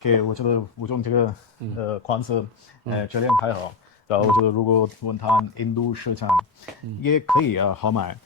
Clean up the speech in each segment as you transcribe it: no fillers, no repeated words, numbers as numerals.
给我觉得我用这个款式质量还好，然后我觉得如果问他印度市场也可以好买，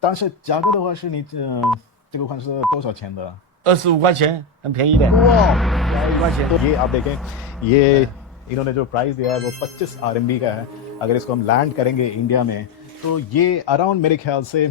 但是价格的话是你这个款式多少钱的25块钱，很便宜的。哇25块钱。तो ये आप देखें ये इन्होंने जो प्राइस दिया है वो 25 RMB का है अगर इसको हम लैंड करेंगे इंडिया में तो ये अराउंड मेरे ख्याल से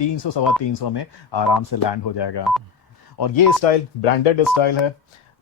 300 सवा 300 में आराम से लैंड हो जाएगा और ये स्टाइल ब्रांडेड स्टाइल है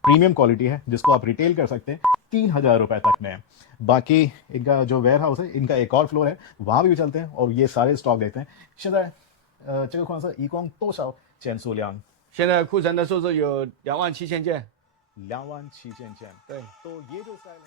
प्रीमियम क्वालिटी है जिसको आप रिटेल कर सकते हैं 3,000 रुपए तक में बाकी इनका जो वेयर हाउस है इनका एक और फ्लोर है वहां भी चलते हैं और ये सारे स्टॉक देते हैं 现在这个款式一共多少件数量现在库存的数字有27,000件。27,000件对，तो ये जो style है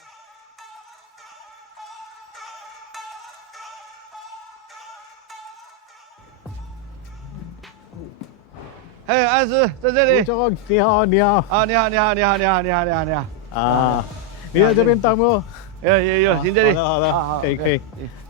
嘿，安师在这里。你好，你好啊，你好，你好，你好，你好，你好，你好，你好。啊，你在这边等我。有，行这里。好的，好，可以，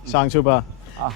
上去吧。啊，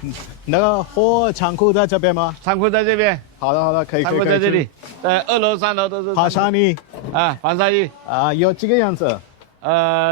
那个货仓库在这边吗？仓库在这边。好的，可以。仓库在这里。2楼、3楼都是。爬山衣啊，防晒衣啊，有几个样子？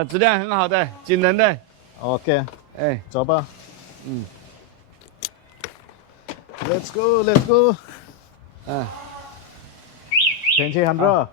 质量很好的，锦纶的。OK，哎，走吧。Let's go。天气很热。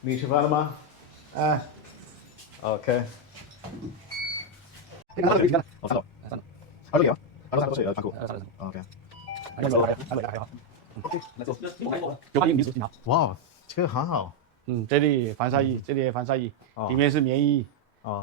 你吃饭了吗？OK。我看到。2楼有，2楼3楼都是仓库。OK。哇，这个很好。这里防晒衣，这里防晒衣，里面是棉衣，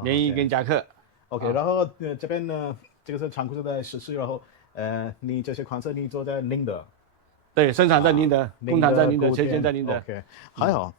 棉衣跟夹克。OK，然后这边呢，这个是仓库是在14，然后你这些款式你做在宁德，对，生产在宁德，工厂在宁德，车间在宁德。OK，还好，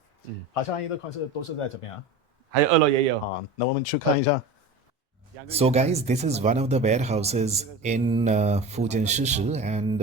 爬山衣的款式都是在这边啊，还有2楼也有。好，那我们去看一下。So guys, this is one of the warehouses in Fujian Shishi, and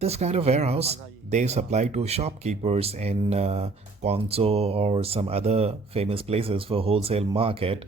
this kind of warehouse they supply to shopkeepers in Guangzhou or some other famous places for wholesale market.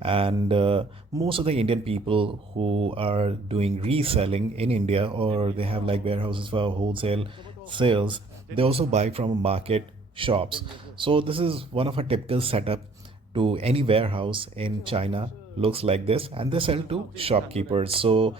And most of the Indian people who are doing reselling in India or they have like warehouses for wholesale sales, they also buy from market shops. So this is one of a typical setup to any warehouse in China. Looks like this, and they sell to shopkeepers. So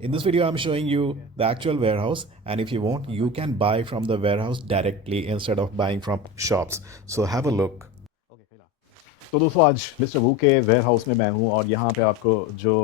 in this video I'm showing you the actual warehouse, and if you want you can buy from the warehouse directly instead of buying from shops. So have a look. तो दोस्तों आज mister वू के ware house में मैं हूँ और यहाँ पे आपको जो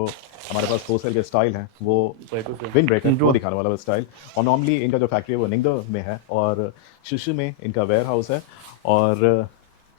हमारे पास होलसेल के स्टाइल हैं वो विंड ब्रेकर वो दिखाने वाला स्टाइल और नॉर्मली इनका जो फैक्ट्री है वो निंगदो में है और शिशु में इनका वेयर हाउस है और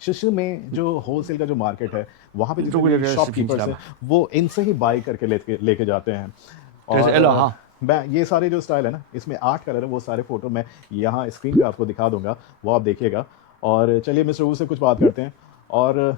शिशु में जो होलसेल का जो मार्केट है वहाँ पे जो शॉपकीपर्स है वो इनसे ही बाई करके लेके जाते हैं और मैं ये सारे जो स्टाइल है ना इसमें 8 कलर है वो सारे फोटो मैं यहाँ स्क्रीन पे आपको दिखा दूंगा वो आप देखिएगा और चलिए मिस्टर वू से कुछ बात करते हैं और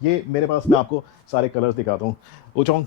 ये मेरे पास मैं आपको सारे कलर्स दिखाता हूँ उचोंग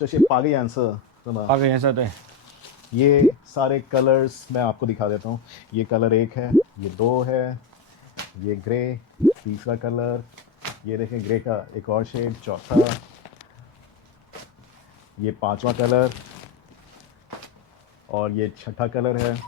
तो पागे आंसर对 ये सारे कलर्स मैं आपको दिखा देता हूँ ये कलर 1 है ये 2 है ये ग्रे तीसरा कलर ये देखें ग्रे का एक और शेड चौथा ये 5वां कलर और ये 6ठा कलर है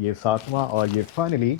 ये 7वां और ये फाइनली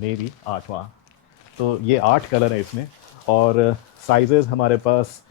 नेवी 8वां तो ये 8 कलर है इसमें और साइजेस हमारे पास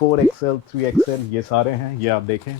4XL 3XL ये सारे हैं ये आप देखें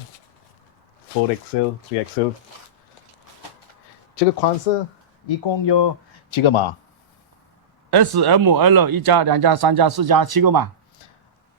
4XL 3XL 这个款式一共有几个码 S M L 1加2加3加4加7个码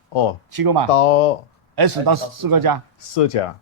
哦7个码到 S 到4个加4加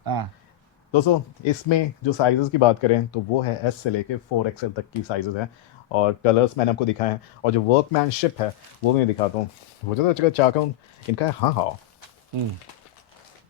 दोस्तों इसमें जो साइजेस की बात करें तो वो है S से लेके 4XL तक की साइजेस हैं और कलर्स मैंने आपको दिखाए हैं और जो वर्कमैनशिप है वो मैं दिखाता हूँ वो जो这个加工应该很好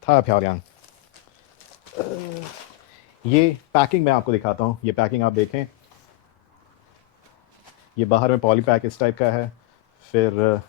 太漂亮ये पैकिंग मैं आपको दिखाता हूँ ये पैकिंग आप देखें ये बाहर में पॉली पैक इस टाइप का है फिर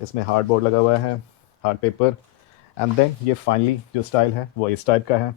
इसमें हार्ड बोर्ड लगा हुआ है हार्ड पेपर एंड देन ये फाइनली जो स्टाइल है वो इस टाइप का है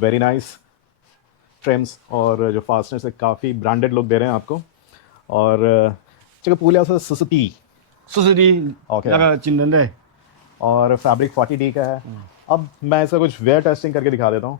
वेरी नाइस ट्रिम्स और जो फास्टनर से काफ़ी ब्रांडेड लुक दे रहे हैं आपको और 这个布料是44D OK 那个锦纶的 और फैब्रिक 40D का है अब मैं ऐसा कुछ वेयर टेस्टिंग करके दिखा देता हूँ।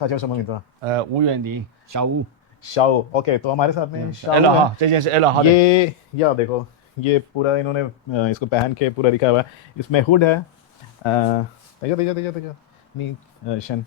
大家什么名字？吴远离小吴 शाओ। ओके, तो हमारे साथ में शाओ L है। 号，这件是 L 号的。 ये या देखो, ये पूरा इन्होंने इसको पहन के पूरा दिखाया हुआ है। इसमें हुड है, तेजा नी शन,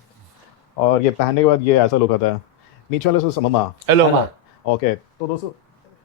और ये पहनने के बाद ये ऐसा लुक आता है। नीचे वाले से सममा ，L 嘛， ओके। तो दोस्तों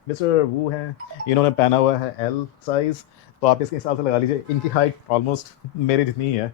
मिस्टर वू हैं, इन्होंने पहना हुआ है एल साइज़, तो आप इसके हिसाब से लगा लीजिए। इनकी हाइट ऑलमोस्ट मेरे जितनी ही है,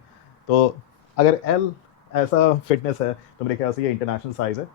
तो अगर एल ऐसा फिटनेस है तो मेरे ख्याल से ये इंटरनेशनल साइज़ है।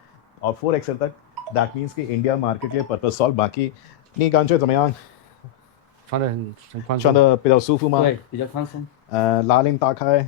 और 4XL तक, दैट मीन्स कि इंडिया मार्केट के पर्पस सॉल्व। बाकी नी कांचे जमयांग 穿的很宽松，穿的比较舒服吗？对，比较宽松。拉链打开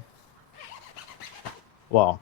，वाह।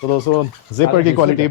तो दोस्तों जिपर की क्वालिटी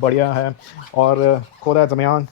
बढ़िया है। और खोदा जमयांग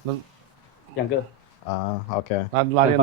两个， ओके 拉链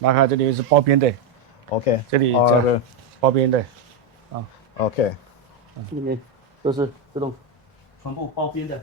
拉开，这里是包边的， ओके 这里और 包边的， ओके 这里面都是这种全部包边的。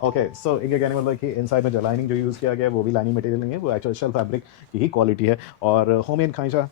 ओके सो इनके कहने मतलब कि इनसाइड में जो लाइनिंग जो यूज़ किया गया है वो भी लाइनिंग मटेरियल नहीं है, वो एक्चुअल शेल फैब्रिक की ही क्वालिटी है। और होम खाइशा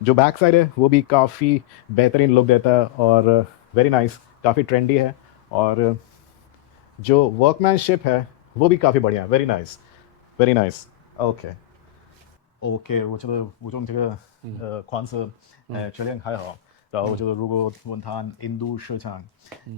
जो बैक साइड है वो भी काफ़ी बेहतरीन लुक देता है और वेरी नाइस, काफ़ी ट्रेंडी है। और जो वर्कमैनशिप है वो भी काफ़ी बढ़िया है, very nice very nice. Okay okay， 我觉得我用这个款式质量还好，然后我觉得如果问它印度市场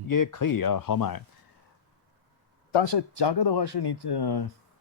也可以好买。但是价格的话是你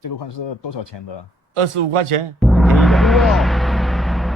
这个款是多少钱的25块钱，便宜的。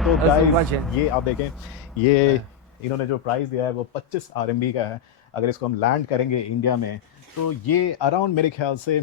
तो 25 块 गाइस 钱 ये आप देखें, ये इन्होंने जो प्राइस दिया है वो 25 RMB का है। अगर इसको हम लैंड करेंगे इंडिया में तो ये अराउंड मेरे ख्याल से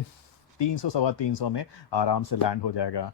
300 सवा 300 में आराम से लैंड हो जाएगा।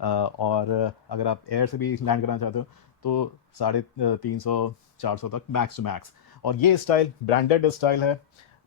और अगर आप एयर से भी लैंड करना चाहते हो तो 350 400 तक मैक्स टू मैक्स। और ये स्टाइल ब्रांडेड स्टाइल है,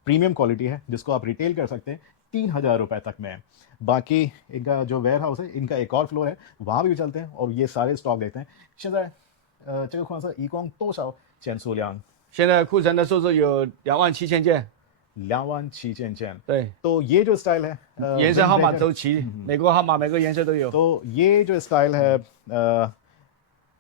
प्रीमियम क्वालिटी है, जिसको आप रिटेल कर सकते हैं 3000 रुपये तक में। बाकी इनका जो वेयर हाउस है, इनका एक और फ्लोर है, वहाँ भी चलते हैं और ये सारे स्टॉक देखते हैं। 现在这个款式一共多少件数量？现在库存的数字有27000件， 27000件। 对， तो ये जो स्टाइल है 颜色号码 windbreaker- 都齐，每个号码每个颜色都有。 तो ये जो स्टाइल है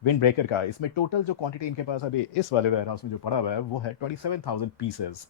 विंड ब्रेकर का, इसमें टोटल जो क्वांटिटी इनके पास अभी इस वाले वेयर हाउस में जो पड़ा हुआ है वो है 27000 पीसेस,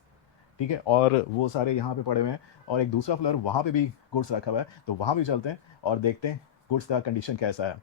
ठीक है। और वो सारे यहाँ पे पड़े हुए हैं और एक दूसरा फ्लोर वहाँ पे भी गुड्स रखा हुआ है, तो वहाँ भी चलते हैं और देखते हैं गुड्स का कंडीशन कैसा है।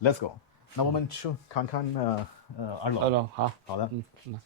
Let's go. ना वो मन शो खान खान अर्लो 好，好的，嗯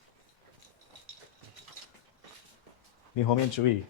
你后面注意。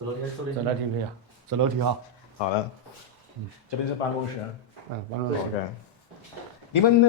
走楼梯可以啊，走楼梯哈。好的，这边是办公室。办公室。 OK。你们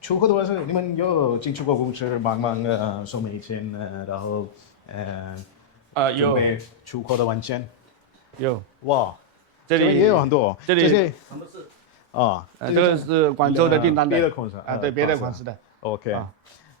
出国的话是你们有进出过公司帮忙收美签，然后准有备出国的文件。有，哇，这里也有很多，这里些全部是。啊，这个是广州的订单的，别的款式啊，对，别的款式的。 ओके।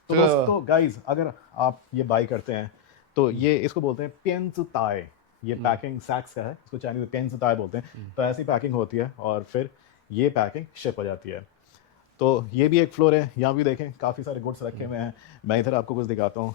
तो这个 दोस्तों गाइस, अगर आप ये बाई करते हैं तो ये इसको बोलते हैं पेंस ताई। ये पैकिंग सैक्स का है, इसको चाइनीज में पेंस ताई बोलते हैं। तो ऐसी पैकिंग होती है और फिर ये पैकिंग शिप हो जाती है। तो ये भी एक फ्लोर है, यहाँ भी देखें काफ़ी सारे गुड्स रखे हुए हैं। मैं इधर आपको कुछ दिखाता हूँ।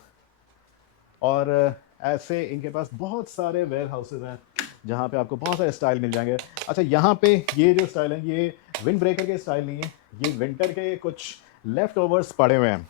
और ऐसे इनके पास बहुत सारे वेयर हाउसेज हैं जहाँ पे आपको बहुत सारे स्टाइल मिल जाएंगे। अच्छा, यहाँ पे ये जो स्टाइल है ये विंड ब्रेकर के स्टाइल नहीं है, ये विंटर के कुछ लेफ्ट ओवर्स पड़े हुए हैं।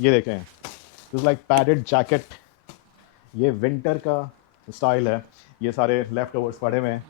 ये देखें, दिस लाइक पैडेड जैकेट, ये विंटर का स्टाइल है। ये सारे लेफ्ट ओवर्स पड़े हुए हैं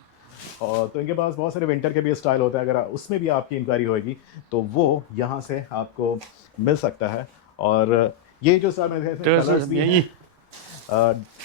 और तो इनके पास बहुत सारे विंटर के भी स्टाइल होते हैं। अगर उसमें भी आपकी इंक्वायरी होगी तो वो यहाँ से आपको मिल सकता है। और ये जो सर मैं 这个是棉衣，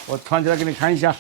我穿起来给你看一下。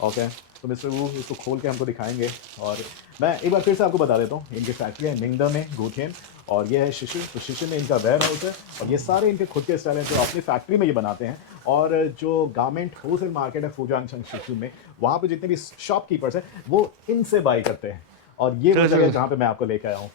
ओके, तो मिस्टर वू इसको खोल के हमको दिखाएंगे। और मैं एक बार फिर से आपको बता देता हूँ, इनकी फैक्ट्री है निंगदा में, गुथियन, और ये है शिशिर। तो शिशिर में इनका वेयर हाउस है और ये सारे इनके खुद के स्टाइल हैं जो अपनी फैक्ट्री में ये बनाते हैं। और जो गारमेंट होलसेल मार्केट है फुजानचंग शिशिर में, वहाँ पे जितने भी शॉपकीपर्स हैं वो इनसे बाई करते हैं। और ये वो जगह है जहाँ पे मैं आपको लेके आया हूँ।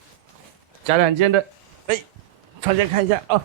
加2件的，哎，穿起来看一下啊，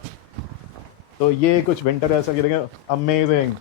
तो ये कुछ विंटर है, सब ये देखें, अमेजिंग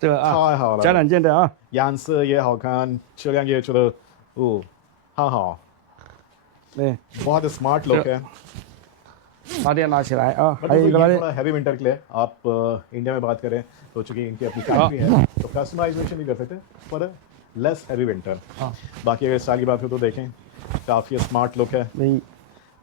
这个啊，太好了，加2件的啊， 颜色也好看，质量也觉得很好， 对， बहुत स्मार्ट लुक है। 拉链拿起来啊， बट 还有一个拉 ये 链， थोड़ा हैवी विंटर के लिए आप इंडिया में बात करें तो चूंकि इनकी अपनी फैक्ट्री है तो कस्टमाइजेशन भी कर सकते हैं फॉर लेस हैवी विंटर। हाँ। बाकी अगर स्टाइल की बात करें तो देखें काफ़ी स्मार्ट लुक है।没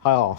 हाँ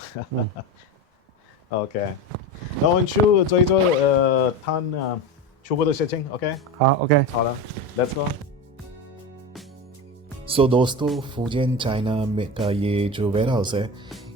OK，那我们去做一做谈出国的事情。OK，好，OK。好了，Let's go。सो दोस्तों फूजियन चाइना में का ये जो वेयर हाउस है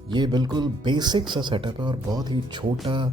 ये बिल्कुल बेसिक सा सेटअप है और बहुत ही छोटा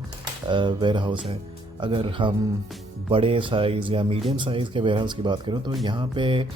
वेयर हाउस है। अगर हम बड़े साइज़ या मीडियम साइज़ के वेयर हाउस की बात करें तो यहाँ पे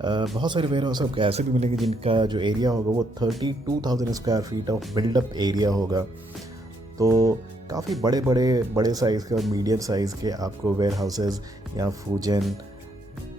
बहुत सारे वेयर हाउस आपको ऐसे भी मिलेंगे जिनका जो एरिया होगा वो 32,000 square feet of built up area होगा। तो काफ़ी बड़े साइज़ के और मीडियम साइज़ के आपको वेयर हाउसेस यहाँ फूजियन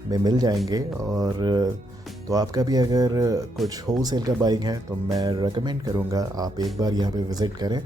में मिल जाएंगे। और तो आपका भी अगर कुछ होलसेल का बाइंग है तो मैं रेकमेंड करूँगा आप एक बार यहाँ पे विज़िट करें।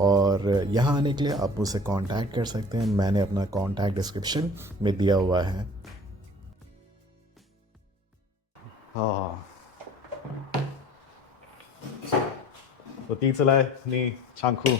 और यहाँ आने के लिए आप मुझसे कांटेक्ट कर सकते हैं, मैंने अपना कांटेक्ट डिस्क्रिप्शन में दिया हुआ है। 哦，我第一次来你仓库，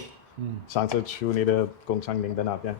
上次去你的工厂林的那边，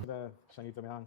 现在生意怎么样？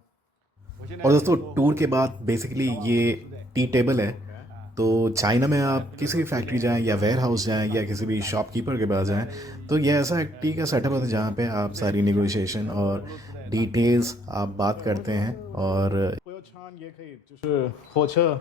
और दोस्तों टूर के बाद बेसिकली ये टी टेबल है। तो चाइना में आप किसी भी फैक्ट्री जाएं या वेयर हाउस जाएं या किसी भी शॉपकीपर के पास जाएं तो ये ऐसा एक टी का सेटअप होता है जहाँ पे आप सारी नेगोशिएशन और डिटेल्स आप बात करते हैं। और 火油厂也可以，就是火车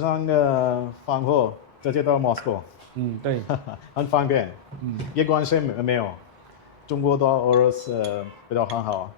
上放货直接到 Moscow， 对，很方便，也关系没有。中国到俄罗斯比较很好，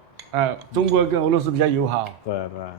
中国跟俄罗斯比较友好。对对。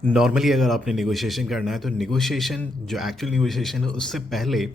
नॉर्मली अगर आपने नेगोशिएशन करना है तो नेगोशिएशन जो एक्चुअल नेगोशिएशन है उससे पहले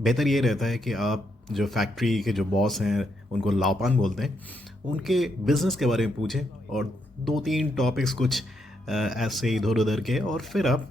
बेहतर ये रहता है कि आप जो फैक्ट्री के जो बॉस हैं उनको लाओपान बोलते हैं उनके बिज़नेस के बारे में पूछें और 2-3 टॉपिक्स कुछ ऐसे इधर उधर के और फिर आप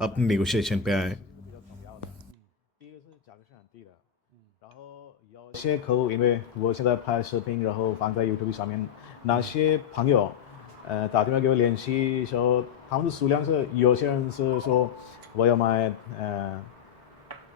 अपने नेगोशिएशन पे आएँ। 第一个是价格是很低的，然后有些客户，因为我现在拍视频，然后放在 YouTube 上面，那些朋友，打电话给我联系说，他们的数量是有些人是说我要买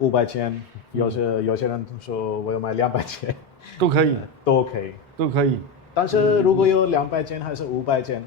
500件，有些人说我要买200件，都可以，都可以，都可以。但是如果有200件还是500件，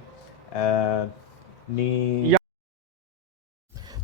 你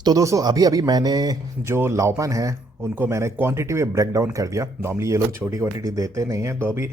तो दोस्तों अभी मैंने जो लाओपान है उनको मैंने क्वांटिटी में ब्रेक डाउन कर दिया। नॉर्मली ये लोग छोटी क्वांटिटी देते नहीं हैं तो अभी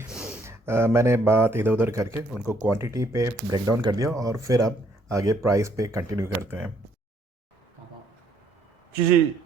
मैंने बात इधर उधर करके उनको क्वांटिटी पे ब्रेक डाउन कर दिया और फिर अब आगे प्राइस पे कंटिन्यू करते हैं। 继续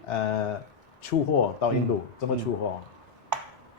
出货到印度怎么出货？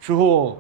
出货，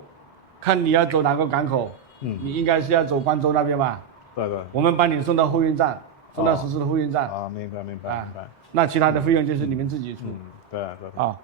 看你要走哪个港口。你应该是要走关州那边吧？对对。我们帮你送到货运站，送到实施的货运站。啊，明白明白明白。那其他的费用就是你们自己出。对对。啊，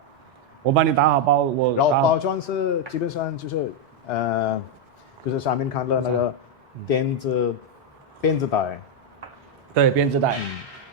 我帮你打好包，然后包装是基本上就是就是上面看了那个编织袋。对，编织袋，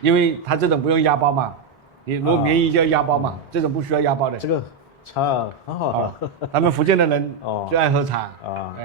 因为它这种不用压包嘛，你如果棉衣就要压包嘛，这种不需要压包的。这个茶很好喝，他们福建的人就爱喝茶啊。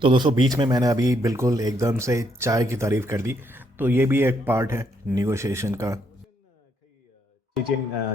तो दोस्तों बीच में मैंने अभी बिल्कुल एकदम से चाय की तारीफ कर दी तो ये भी एक पार्ट है नेगोशिएशन का।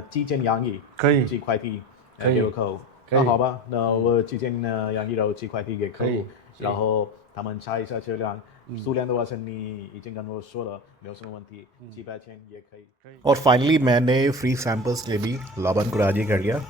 寄件洋芋，可以寄快递给我客户，那好吧，那我寄件洋芋然后寄快递给客户，然后他们查一下质量，数量的话是你已经跟我说了，没有什么问题，700件也可以。और फाइनली मैंने फ्री सैंपल्स के लिए भी लाओपान को राजी कर लिया।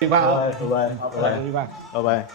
拜拜拜拜拜拜。